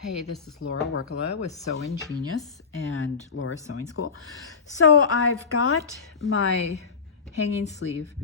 Hey, this is Laura Workala with Sewing Genius and Laura's Sewing School. So I've got my hanging sleeve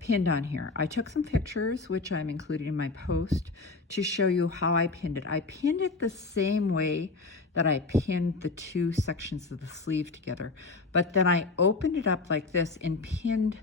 pinned on here. I took some pictures, which I'm including in my post, to show you how I pinned it. I pinned it the same way that I pinned the two sections of the sleeve together, but then I opened it up like this and pinned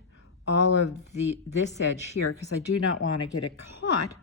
all of this edge here because I do not want to get it caught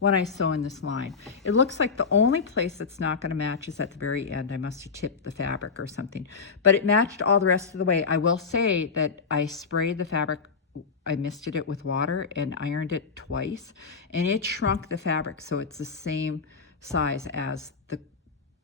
when I sew in this line. It looks like the only place that's not going to match is at the very end. I must have tipped the fabric or something, but it matched all the rest of the way. I will say that I sprayed the fabric, I misted it with water and ironed it twice, and it shrunk the fabric so it's the same size as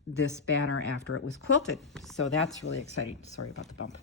this banner after it was quilted. So that's really exciting. Sorry about the bump.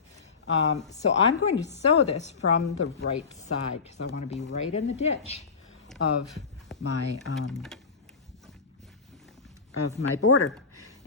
So I'm going to sew this from the right side because I want to be right in the ditch of my border,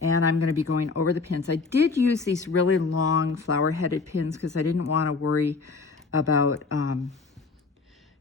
and I'm going to be going over the pins. I did use these really long flower-headed pins because I didn't want to worry about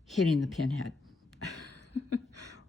hitting the pin head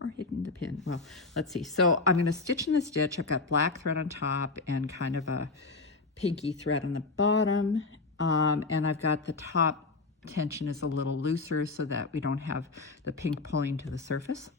or hitting the pin. Well, let's see. So I'm going to stitch in this ditch. I've got black thread on top and kind of a pinky thread on the bottom, and I've got the top tension is a little looser so that we don't have the pink pulling to the surface.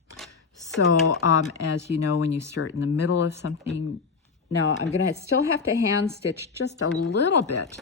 So as you know, when you start in the middle of something, now I'm gonna still have to hand stitch just a little bit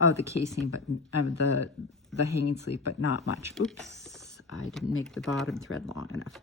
of the casing, but the hanging sleeve, but not much. Oops, I didn't make the bottom thread long enough.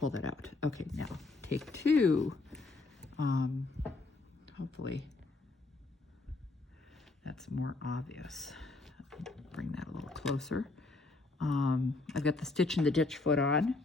Pull that out. Okay, now take two. Hopefully that's more obvious. Bring that a little closer. I've got the stitch in the ditch foot on.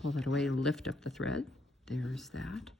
Pull that away, lift up the thread. There's that.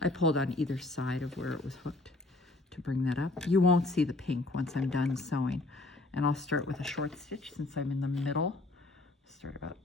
I pulled on either side of where it was hooked to bring that up. You won't see the pink once I'm done sewing. And I'll start with a short stitch since I'm in the middle. Start about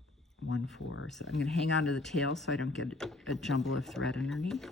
1/4. So I'm going to hang on to the tail so I don't get a jumble of thread underneath.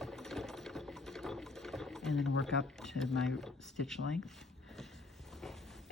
And then work up to my stitch length.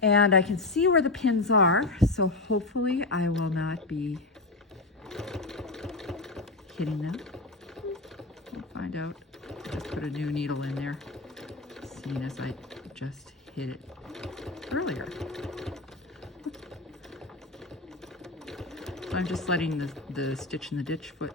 And I can see where the pins are, so hopefully I will not be hitting them. We'll find out. I just put a new needle in there, seeing as I just hit it earlier. So I'm just letting the stitch in the ditch foot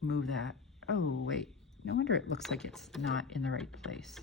move that. Oh, wait. No wonder it looks like it's not in the right place.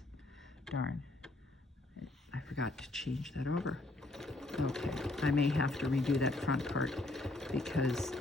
Darn. I forgot to change that over. Okay, I may have to redo that front part because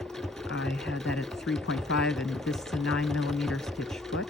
I had that at 3.5 and this is a 9mm stitch foot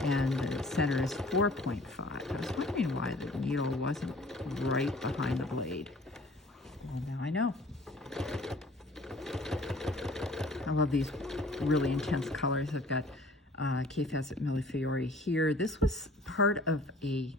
and the center is 4.5. I was wondering why the needle wasn't right behind the blade. Well, now I know. I love these really intense colors. I've got K Facet Millefiori here. This was part of a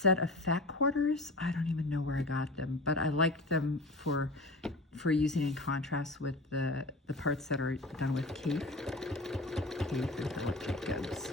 set of fat quarters. I don't even know where I got them, but I liked them for using in contrast with the parts that are done with Cape and Philip Jacobs.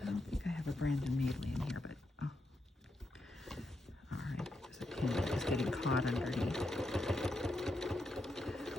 I don't think I have a Brandon Madeley in here, but oh. All right, there's a pin that was getting caught underneath.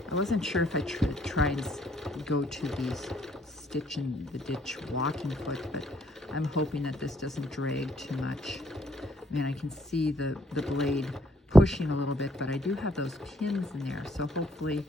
I wasn't sure if I should try and go to these stitch in the ditch walking foot, but I'm hoping that this doesn't drag too much. I mean, I can see the blade pushing a little bit, but I do have those pins in there, so hopefully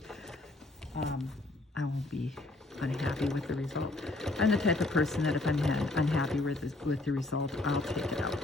I won't be unhappy with the result. I'm the type of person that if I'm unhappy with the result, I'll take it out.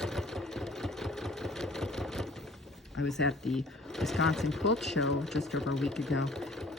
I was at the Wisconsin Quilt Show just over a week ago,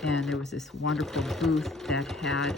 and there was this wonderful booth that had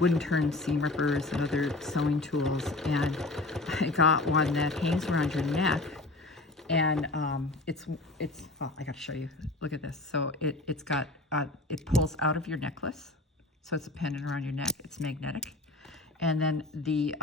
wooden turn seam rippers and other sewing tools, and I got one that hangs around your neck, and it's oh, I gotta show you. Look at this. So it's got it pulls out of your necklace, so it's a pendant around your neck. It's magnetic, and then the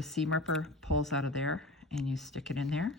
seam ripper pulls out of there, and you stick it in there,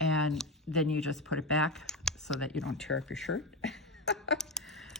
and then you just put it back so that you don't tear up your shirt.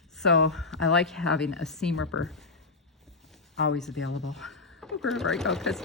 So I like having a seam ripper always available wherever I go because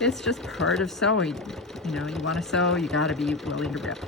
it's just part of sewing. You know, you want to sew, you got to be willing to rip.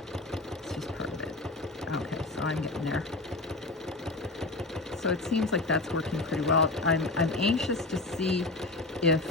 It's just part of it. Okay, so I'm getting there. So it seems like that's working pretty well. I'm anxious to see if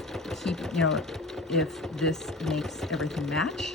if this makes everything match.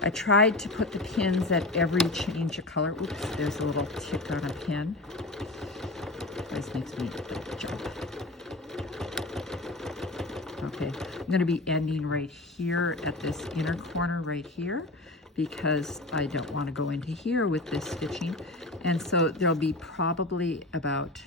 I tried to put the pins at every change of color. Oops, there's a little tick on a pin. This makes me jump. Okay, I'm going to be ending right here at this inner corner right here, because I don't want to go into here with this stitching. And so there'll be probably about,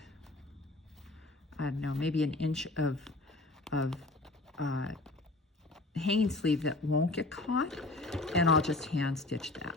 I don't know, maybe an inch of hanging sleeve that won't get caught, and I'll just hand stitch that.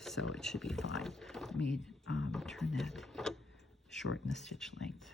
So it should be fine. Let me turn that, shorten the stitch length.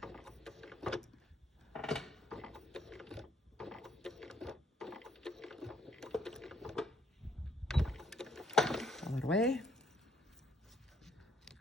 Pull it away.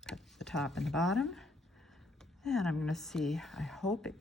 Cut the top and the bottom. And I'm gonna see, I hope it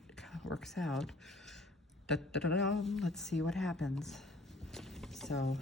works out. Let's see what happens. So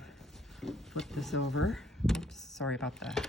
flip this over. Oops, sorry about that.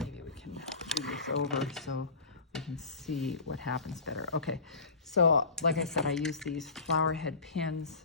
Maybe we can do this over so we can see what happens better. Okay, so like I said, I use these flower head pins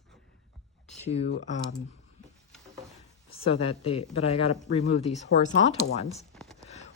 to, so that but I gotta remove these horizontal ones.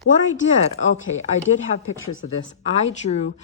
What I did, okay, I did have pictures of this. I drew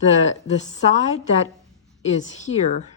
the side that is here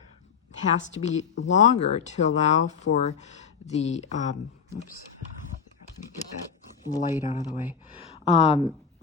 has to be longer to allow for the, oops, let me get that light out of the way,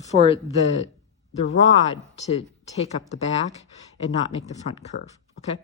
for the rod to take up the back and not make the front curve, okay?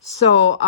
So,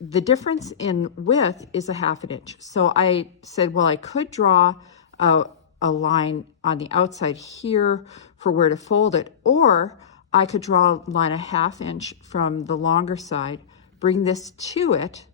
the difference in width is 1/2 inch. So I said, well, I could draw a line on the outside here for where to fold it, or I could draw a line 1/2 inch from the longer side, bring this to it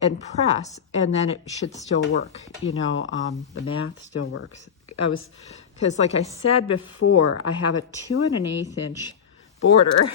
and press, and then it should still work. The math still works. Because like I said before, I have a 2 1/8 inch border.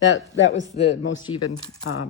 That was the most even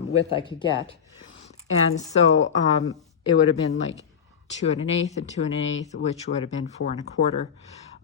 width I could get. And so it would have been like 2 1/8 and 2 1/8, which would have been 4 1/4.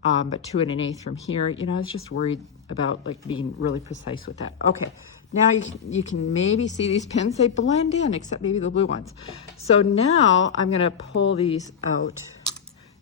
But 2 1/8 from here, I was just worried about like being really precise with that. Okay, now you can maybe see these pins, they blend in, except maybe the blue ones. So now I'm gonna pull these out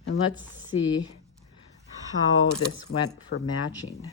and let's see how this went for matching.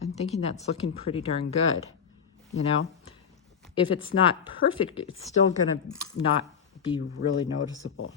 I'm thinking that's looking pretty darn good. If it's not perfect, it's still gonna not be really noticeable.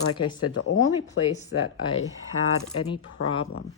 Like I said, the only place that I had any problem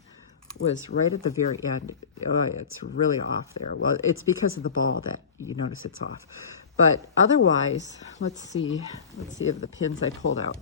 was right at the very end. Oh, it's really off there. Well, it's because of the ball that you notice it's off. But otherwise, let's see of the pins I pulled out.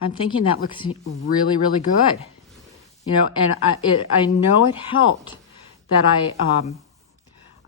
I'm thinking that looks really, really good. And I know it helped that I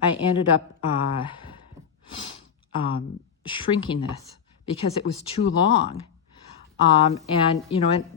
ended up shrinking this because it was too long. And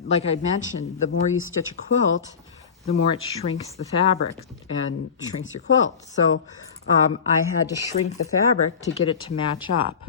like I mentioned, the more you stitch a quilt, the more it shrinks the fabric and shrinks your quilt. So I had to shrink the fabric to get it to match up.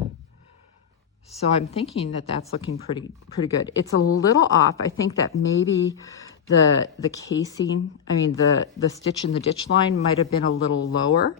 So I'm thinking that that's looking pretty good. It's a little off. I think that maybe the casing, the stitch in the ditch line might have been a little lower,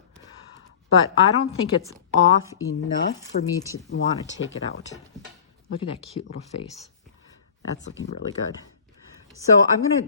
but I don't think it's off enough for me to want to take it out. Look at that cute little face. That's looking really good. So I'm gonna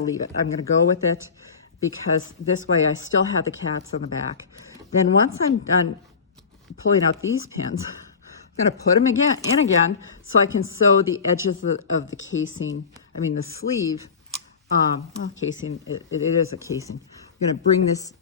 leave it. I'm gonna go with it because this way I still have the cats on the back. Then once I'm done pulling out these pins, I'm gonna put them again so I can sew the edges of the casing, the sleeve. Casing, it is a casing. I'm gonna bring this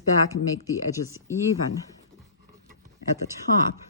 back and make the edges even at the top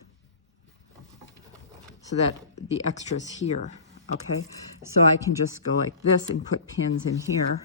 so that the extra's here, okay? So I can just go like this and put pins in here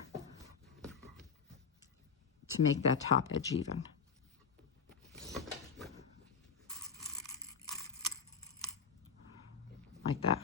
to make that top edge even. Like that.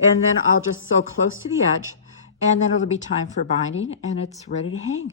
And then I'll just sew close to the edge, and then it'll be time for binding and it's ready to hang.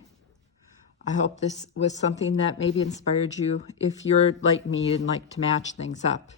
I hope this was something that maybe inspired you, if you're like me and like to match things up,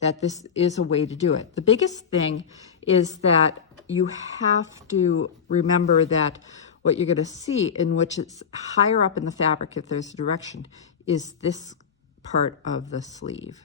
that this is a way to do it. The biggest thing is that you have to remember that what you're going to see, in which it's higher up in the fabric, if there's a direction, is this part of the sleeve,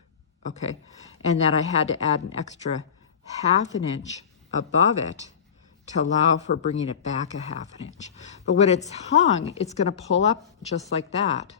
okay? And that I had to add an extra 1/2 inch above it to allow for bringing it back 1/2 inch. But when it's hung, it's going to pull up just like that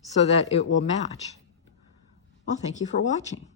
so that it will match. Well, thank you for watching.